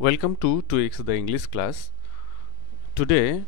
Welcome to 2x the English class. Today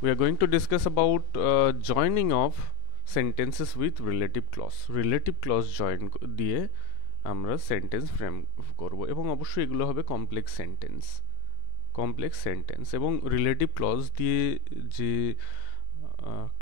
we are going to discuss about joining of sentences with relative clause. Relative clause join দিয়ে আমরা sentence frame করব এবং অবশ্যই এগুলো হবে complex sentence এবং relative clause দিয়ে যে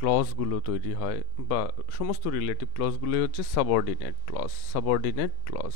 ক্লজগুলো তৈরি হয় বা সমস্ত রিলেটিভ ক্লজগুলোই হচ্ছে সাবঅর্ডিনেট ক্লজ।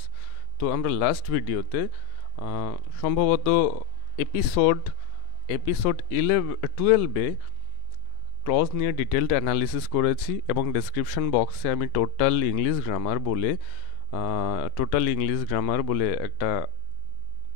তো আমরা লাস্ট ভিডিওতে সম্ভবত এপিসোড 12-এ ক্লজ নিয়ে ডিটেলড অ্যানালিসিস করেছি এবং ডেসক্রিপশন বক্সে আমি টোটাল ইংলিশ গ্রামার বলে একটা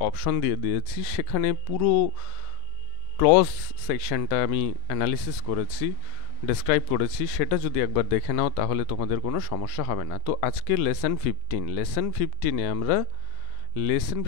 অপশন দিয়ে দিয়েছি। সেখানে পুরো ক্লজ সেকশনটা আমি অ্যানালিসিস করেছি, ডেসক্রাইব করেছি। সেটা যদি একবার দেখে নাও তাহলে তোমাদের কোনো সমস্যা হবে না। তো আজকে লেসন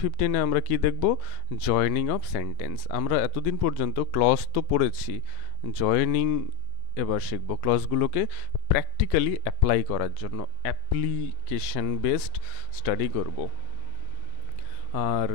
15 আমরা কি দেখব? Joining of sentence. আমরা এতদিন পর্যন্ত ক্লজ তো পড়েছি, জয়নিং এবার শিখব ক্লজগুলোকে প্র্যাকটিক্যালি অ্যাপ্লাই করার জন্য, অ্যাপ্লিকেশন বেসড স্টাডি করব। আর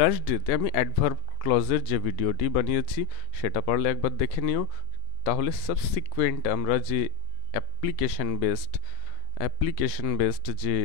লাস্ট ডেতে আমি অ্যাডভার্ব ক্লজের যে ভিডিওটি বানিয়েছি সেটা পারলে একবার দেখে নিও, তাহলে সাবসিকুয়েন্ট আমরা যে অ্যাপ্লিকেশন বেসড যে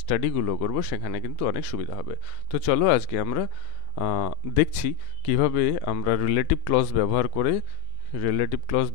স্টাডিগুলো করব সেখানে কিন্তু অনেক সুবিধা হবে। তো চলো আজকে আমরা দেখছি কিভাবে আমরা রিলেটিভ ক্লজ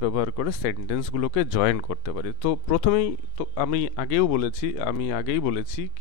ব্যবহার করে সেন্টেন্সগুলোকে জয়েন করতে পারি। তো প্রথমেই তো আমি আগেই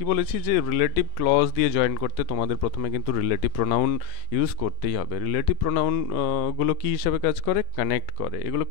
বলেছি যে রিলেটিভ ক্লজ দিয়ে জয়েন করতে তোমাদের প্রথমে কিন্তু রিলেটিভ প্রোনাউন ইউজ করতেই হবে। রিলেটিভ প্রোনাউন গুলো কি হিসাবে কাজ করে? কানেক্ট করে। এগুলো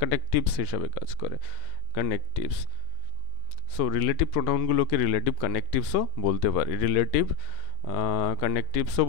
কানেকটিভস হিসাবে কাজ করে, কানেকটিভস। সো রিলেটিভ প্রোনাউনগুলোকে রিলেটিভ কানেকটিভসও বলতে পারি, রিলেটিভ কানেকটিভসও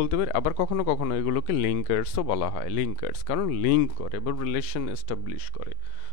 বলতে পারি, আবার কখনো কখনো এগুলোকে লিঙ্কার্সও বলা হয়। লিঙ্কার্স কারণ লিঙ্ক করে বা রিলেশন এস্টাবলিশ করে।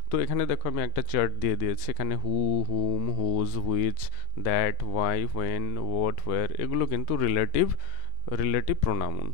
তো এখানে দেখো আমি একটা চার্ট দিয়ে দিয়েছি, এখানে who, whom, whose, which, that, why, when, what, where এগুলো কিন্তু রিলেটিভ প্রোনাউন।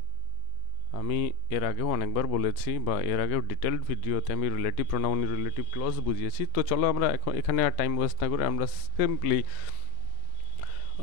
আমি এর আগেও অনেকবার বলেছি বা এর আগেও ডিটেলড ভিডিওতে আমি রিলেটিভ প্রোনাউন, রিলেটিভ ক্লজ বুঝিয়েছি। তো চলো আমরা এখানে আর টাইম ওয়েস্ট না করে আমরা সিম্পলি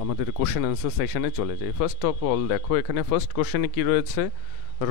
আমাদের কোশ্চেন অ্যান্সার সেশনে চলে যাই। ফার্স্ট অফ অল দেখো এখানে ফার্স্ট কোশ্চেনে কি রয়েছে?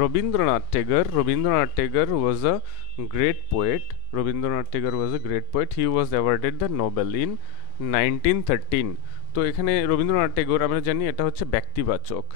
Rabindranath Tagore was a great poet. He was awarded the Nobel in 1913। তো এখানে রবীন্দ্রনাথ টেগোর আমরা জানি এটা হচ্ছে ব্যক্তিবাচক।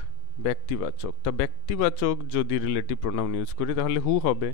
তা ব্যক্তিবাচক যদি রিলেটিভ প্রোনাউন ইউজ করি তাহলে হু হবে,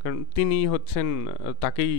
কারণ তিনি হচ্ছেন, তাকেই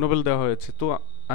নোবেল দেওয়া হয়েছে। তো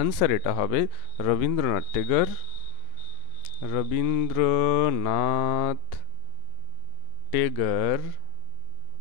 আনসার এটা হবে Rabindranath Tagore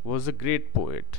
was a great poet.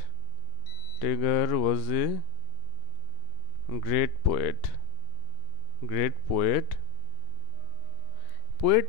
Poet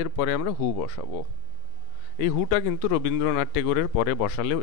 এর পরে আমরা হু বসাবো। এই হুটা কিন্তু রবীন্দ্রনাথ টেগোরের পরে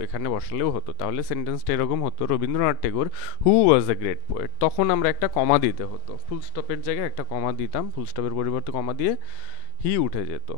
এখানে বসালেও হতো, তাহলে সেন্টেন্সটা এরকম হতো, রবীন্দ্রনাথ টেগোর হু ওয়াজ এ গ্রেট পোয়েট। তখন আমরা একটা কমা দিতে হতো, ফুল স্টপের জায়গায় একটা কমা দিতাম, ফুল স্টপের পরিবর্তে কমা দিয়ে হি উঠে যেত।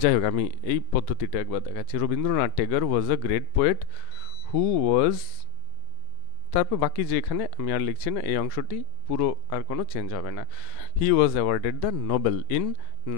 যাই হোক আমি এই পদ্ধতিটা একবার দেখাচ্ছি। Rabindranath Tagore was a great poet who ওয়াজ, তারপর বাকি যে এখানে আমি আর লিখছি না, এই অংশটি পুরো আর কোনো চেঞ্জ হবে না। He was awarded the Nobel in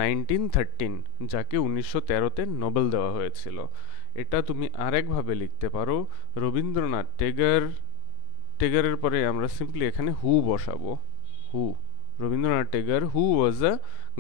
1913, যাকে 1913-তে নোবেল দেওয়া হয়েছিল। এটা তুমি আরেকভাবে লিখতে পারো, রবীন্দ্রনাথ টেগরের পরে আমরা সিম্পলি এখানে হু বসাবো। Rabindranath Tagore who was a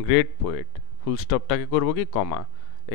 great poet, ফুল স্টপটাকে করবো কি কমা,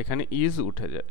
এখানে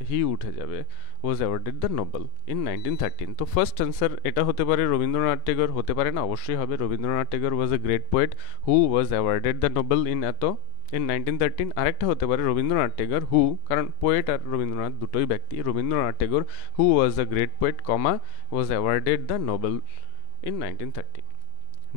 হি উঠে যাবে, ওয়াজ অ্যাওয়ার্ডেড দ্য নোবেল ইন 1913। তো ফার্স্ট অ্যান্সার এটা হতে পারে রবীন্দ্রনাথ টেগর, হতে পারে না, অবশ্যই হবে Rabindranath Tagore was a great poet who was awarded the Nobel in 1913। আরেকটা হতে পারে রবীন্দ্রনাথ টেগর হু, কারণ পোয়েট আর রবীন্দ্রনাথ দুটোই ব্যক্তি, Rabindranath Tagore who was a great poet comma was awarded the Nobel in 1913।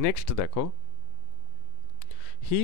Next দেখো, he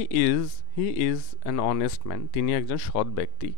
is an honest man, তিনি একজন সৎ ব্যক্তি।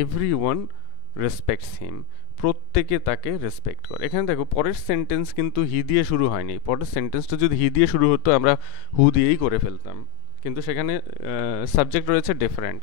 এভরিওয়ান রেসপেক্টস হিম, প্রত্যেকে তাকে রেসপেক্ট করে। এখানে দেখো পরের সেন্টেন্স কিন্তু হি দিয়ে শুরু হয়নি, পরের সেন্টেন্সটা যদি হি দিয়ে শুরু হতো আমরা হু দিয়েই করে ফেলতাম, কিন্তু সেখানে সাবজেক্ট রয়েছে ডিফারেন্ট,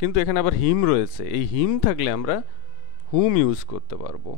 কিন্তু এখানে আবার হিম রয়েছে। এই হিম থাকলে আমরা হুম ইউজ করতে পারবো।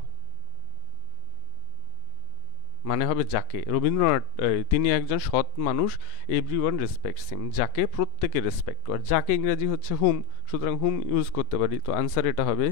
মানে হবে যাকে। রবীন্দ্রনাথ তিনি একজন সৎ মানুষ, এভরিওয়ান রেসপেক্টস হিম, যাকে প্রত্যেকে রেসপেক্ট করে। যাকে ইংরেজি হচ্ছে হুম, সুতরাং হুম ইউজ করতে পারি। তো আনসার এটা হবে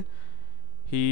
he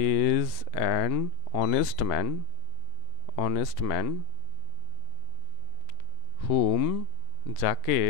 is an honest man, honest man hmm, যাকে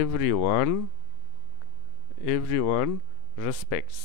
everyone, everyone respects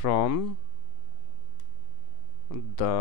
from the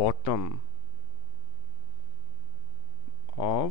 bottom of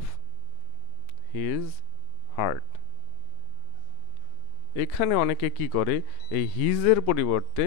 his heart। এখানে অনেকে কি করে, এই হিজ এর পরিবর্তে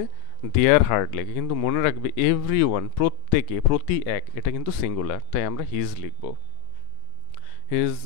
দেয়ার হার্ট লেখে, কিন্তু মনে রাখবে এভরিওয়ান প্রত্যেকে, প্রতি এক, এটা কিন্তু সিঙ্গুলার, তাই আমরা হিজ লিখব। হি is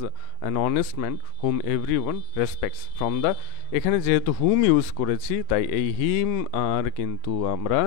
an honest man hmm everyone respects from the, এখানে যেহেতু হুম ইউজ করেছি তাই এই হিম আর কিন্তু আমরা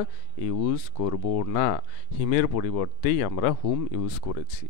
ইউজ করব না, হিমের পরিবর্তেই আমরা হুম ইউজ করেছি।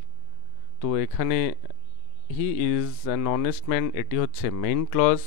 তো এখানে হি ইজ অ্যান অনেস্ট ম্যান এটি হচ্ছে মেইন ক্লজ,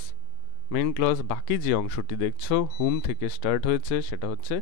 মেইন ক্লজ। বাকি যে অংশটি দেখছো হুম থেকে স্টার্ট হয়েছে সেটা হচ্ছে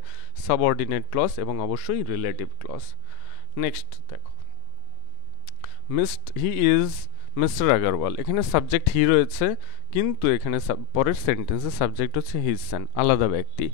সাবঅর্ডিনেট ক্লজ এবং অবশ্যই রিলেটিভ ক্লজ। নেক্সট দেখো, হি ইজ মিস্টার আগরওয়াল, এখানে সাবজেক্ট হি রয়েছে, কিন্তু এখানে পরের সেন্টেন্সে সাবজেক্ট হচ্ছে হিজ সন, আলাদা ব্যক্তি।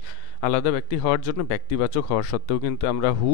আলাদা ব্যক্তি হওয়ার জন্য ব্যক্তিবাচক হওয়ার সত্ত্বেও কিন্তু আমরা হু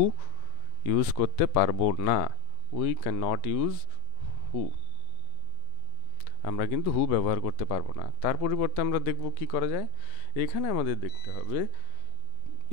ইউজ করতে পারবো না, উই ক্যান নট ইউজ হু, আমরা কিন্তু হু ব্যবহার করতে পারবো না। তার পরিবর্তে আমরা দেখব কি করা যায়। এখানে আমাদের দেখতে হবে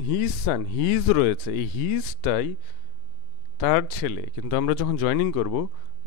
হিজ সন, হিজ রয়েছে, এই হিজটাই তার ছেলে, কিন্তু আমরা যখন জয়েনিং করব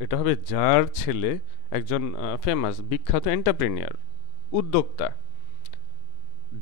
এটা হবে যার ছেলে একজন ফেমাস বিখ্যাত এন্টারপ্রেনিয়ার, উদ্যোক্তা,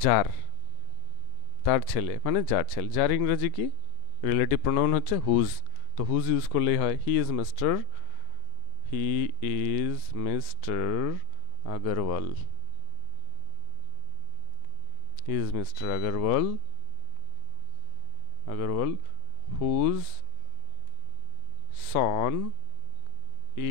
যার, তার ছেলে মানে যার ছেলে। যার ইংরেজি কি, রিলেটিভ প্রোনাউন হচ্ছে হুজ, তো হুজ ইউজ করলেই হয়। He is mister, he is mister Agarwal, he is mister Agarwal, Agarwal whose son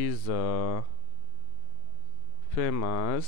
is a famous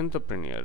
entrepreneur।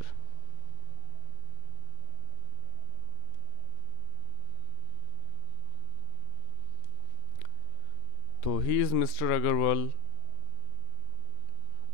তো হি ইজ মিস্টার আগরওয়াল,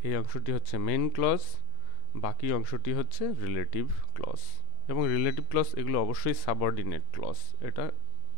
এই অংশটি হচ্ছে মেইন ক্লজ, বাকি অংশটি হচ্ছে রিলেটিভ ক্লজ, এবং রিলেটিভ ক্লজ এগুলো অবশ্যই সাবঅর্ডিনেট ক্লজ, এটা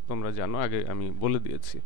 তোমরা জানো, আগে আমি বলে দিয়েছি।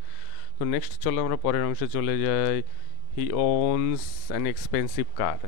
তো নেক্সট চলো আমরা পরের অংশে চলে যাই। হি ওনস অ্যান এক্সপেন্সিভ কার,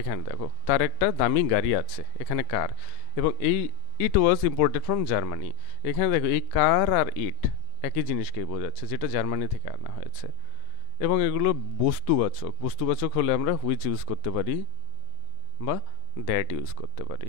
এখানে দেখো তার একটা দামি গাড়ি আছে, এখানে কার, এবং এই ইট ওয়াজ ইম্পোর্টেড ফ্রম জার্মানি। এখানে দেখো এই কার আর ইট একই জিনিসকেই বোঝাচ্ছে, যেটা জার্মানি থেকে আনা হয়েছে, এবং এগুলো বস্তুবাচক। বস্তুবাচক হলে আমরা হুইচ ইউজ করতে পারি বা দ্যাট ইউজ করতে পারি,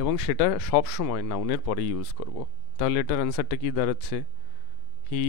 এবং সেটা সব সময় নাউনের পরে ইউজ করব। তাহলে এটার অ্যান্সারটা কি দাঁড়াচ্ছে, হি,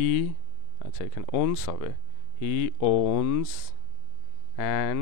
আচ্ছা এখানে ওনস হবে, হি ওনস অ্যান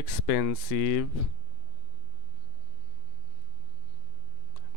এক্সপেন্সিভ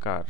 কার,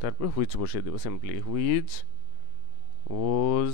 তারপর হুইচ বসিয়ে দেবো simply, which was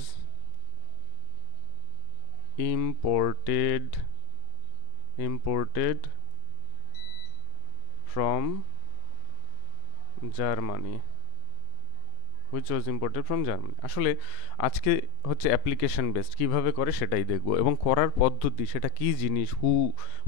imported from Germany, which was imported from Germany। আসলে আজকে হচ্ছে অ্যাপ্লিকেশন বেসড, কিভাবে করে সেটাই দেখব, এবং করার পদ্ধতি, সেটা কি জিনিস, হু,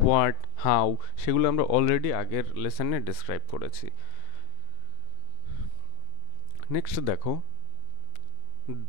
হোয়াট, হাউ, সেগুলো আমরা অলরেডি আগের লেসনে ডিসক্রাইব করেছি। নেক্সট দেখো,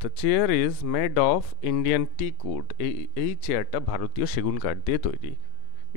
the chair is made of Indian teak wood, এই চেয়ারটা ভারতীয় সেগুন কাঠ দিয়ে তৈরি।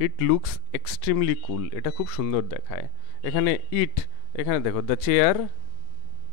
ইট লুকস এক্সট্রিমলি কুল, এটা খুব সুন্দর দেখায়। এখানে ইট, এখানে দেখো দ্য চেয়ার,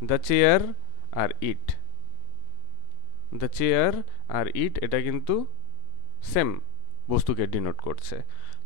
দ্য চেয়ার আর ইট, দ্য চেয়ার আর ইট এটা কিন্তু সেম বস্তুকে ডিনোট করছে।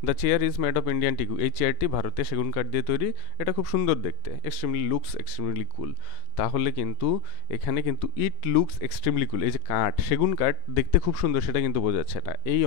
The chair is made of Indian teak, এই চেয়ারটি ভারতীয় সেগুন কাঠ দিয়ে তৈরি, এটা খুব সুন্দর দেখতে, এক্সট্রিমলি লুকস এক্সট্রিমলি কুল। তাহলে কিন্তু এখানে কিন্তু ইট লুকস এক্সট্রিমলি কুল, এই যে কাঠ, সেগুন কাঠ দেখতে খুব সুন্দর, সেটা কিন্তু বোঝাচ্ছে না, এই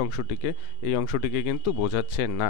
অংশটিকে কিন্তু বোঝাচ্ছে না।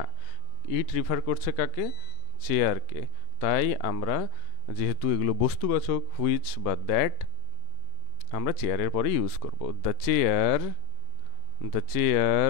ইট রিফার করছে কাকে, চেয়ারকে। তাই আমরা যেহেতু এগুলো বস্তুবাচক, হুইচ বা দ্যাট আমরা চেয়ারের পরে ইউজ করব। The chair, the chair,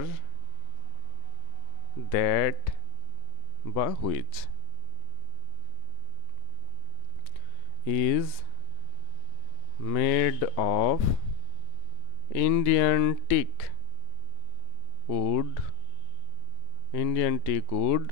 that বা which. is made of Indian teak wood, Indian teak wood.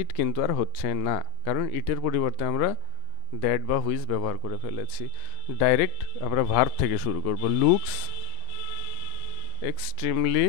It কিন্তু আর হচ্ছে না, কারণ ইটের পরিবর্তে আমরা দ্যাট বা হুইজ ব্যবহার করে ফেলেছি। ডাইরেক্ট আমরা ভার্ব থেকে শুরু করব। লুকস এক্সট্রিমলি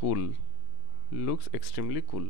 কুল, লুকস এক্সট্রিমলি কুল।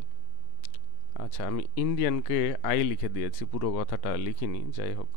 আচ্ছা, আমি ইন্ডিয়ানকে আই লিখে দিয়েছি, পুরো কথাটা লিখিনি, যাই হোক।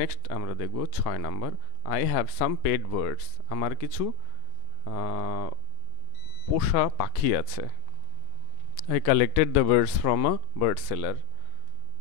নেক্সট আমরা দেখব 6 number. I have some pet birds, আমার কিছু পোষা পাখি আছে। I collected the birds from a bird seller,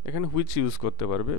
এখানে হুইচ ইউজ করতে পারবে।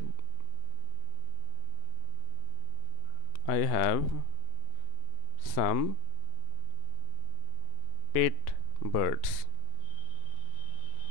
I have some pet birds,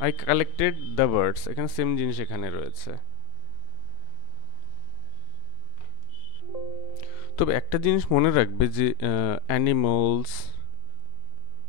I collected the birds, এখানে সেম জিনিস এখানে রয়েছে। তবে একটা জিনিস মনে রাখবে যে অ্যানিমালস,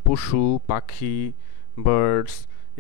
পশু পাখি, বার্ডস,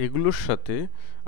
এগুলোর সাথে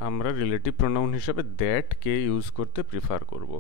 আমরা রিলেটিভ প্রোনাউন হিসাবে দ্যাটকে ইউজ করতে প্রিফার করব।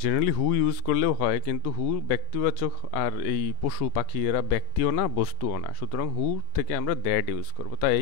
জেনারেলি হু ইউজ করলেও হয়, কিন্তু হু ব্যক্তিবাচক, আর এই পশু পাখি এরা ব্যক্তিও না বস্তুও না, সুতরাং হু থেকে আমরা দ্যাট ইউজ করব। তাই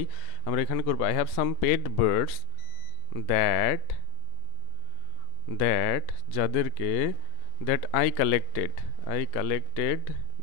আমরা এখানে করব I have some pet birds that, that যাদেরকে, that I collected,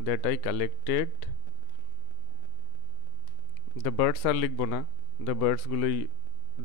that I collected, the birds আর লিখবো না, দ্য বার্ডসগুলোই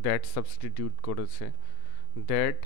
দ্যাট সাবস্টিটিউট করেছে। That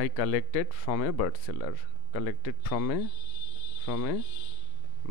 I collected from a bird seller, collected from a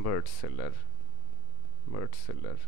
bird seller, bird seller.